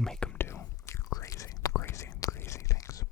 can make them do crazy things.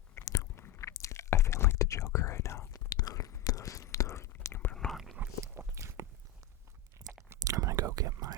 I feel like the Joker right now, but I'm not. I'm gonna go get my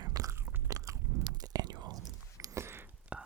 annual. I'm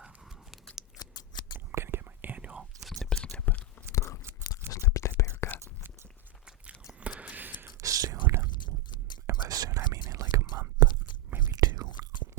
gonna get my annual snip haircut soon. And by soon I mean in like a month, maybe two.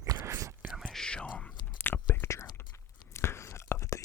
And I'm gonna show him a picture of the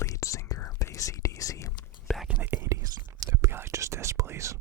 lead singer of AC/DC back in the 80s. They'd be like, just this, please.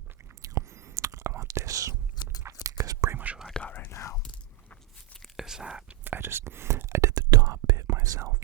I want this. Because pretty much what I got right now is that I did the top bit myself.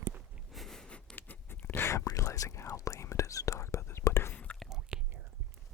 I'm realizing how lame it is to talk about this, but I don't care.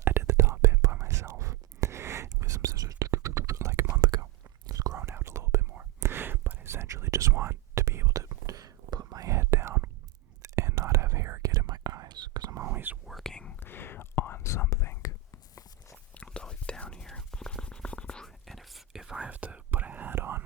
I did the top bit by myself with some scissors like a month ago. It's grown out a little bit more, but I essentially just want to be able to put my head down and not have hair get in my eyes, because I'm always working on something. It's always down here, and if I have to put a hat on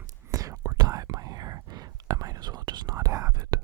or tie up my hair, I might as well just not have it.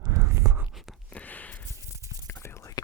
I feel like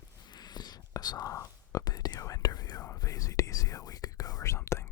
I saw a video interview of AC/DC a week ago or something.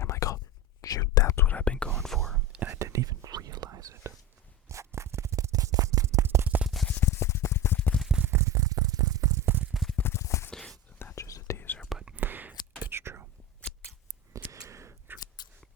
I'm like, oh shoot, that's what I've been going for, and I didn't even realize it. So that's just a teaser, but it's true.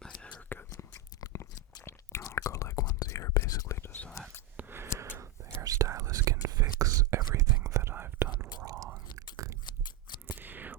My haircut. I'm gonna go like once a year, basically, just so that the hairstylist can fix everything that I've done wrong.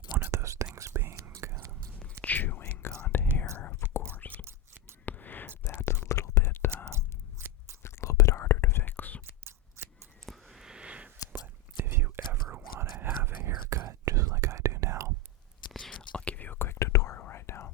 One of those things being chewing on hair, of course. That's a little bit harder to fix. But if you ever want to have a haircut just like I do now, I'll give you a quick tutorial right now.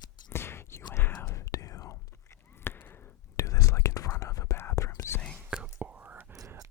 You have to do this like in front of a bathroom sink or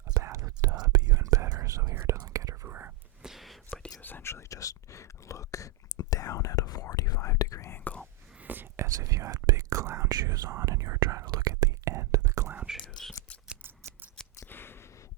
a bathtub, even better, so hair doesn't get everywhere. But you essentially just look down at a 45-degree angle as if you had big clown shoes on and you were trying to look at the end of the clown shoes.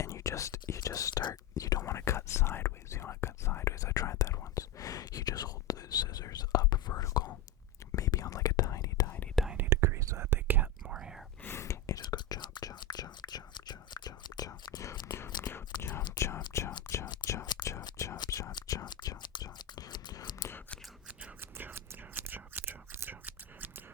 And you just start, you don't want to cut sideways. You want to cut sideways. I tried that once. You just hold